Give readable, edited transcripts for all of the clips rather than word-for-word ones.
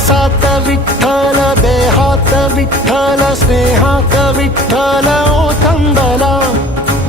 श्वासात विठ्ठल, देहात विठ्ठल, स्नेहात विठ्ठल ओथंबला.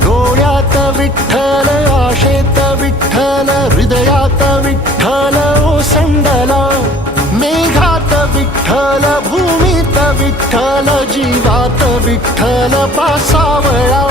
डोळ्यात विठ्ठल, आशेत विठ्ठल, हृदयात विठ्ठल ओसंडला. मेघात विठ्ठल, भूमीत विठ्ठल, जीवात विठ्ठल पासावळा.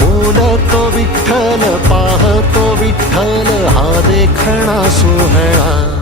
बोलतो विठ्ठल, पाहतो विठ्ठल, हा देखणा सोहळा.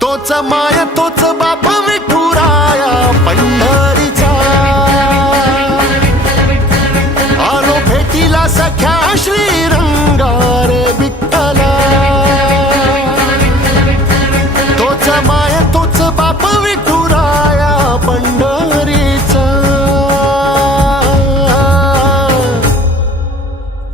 तोच माय तोच बाप विठुराया, पंढरीचा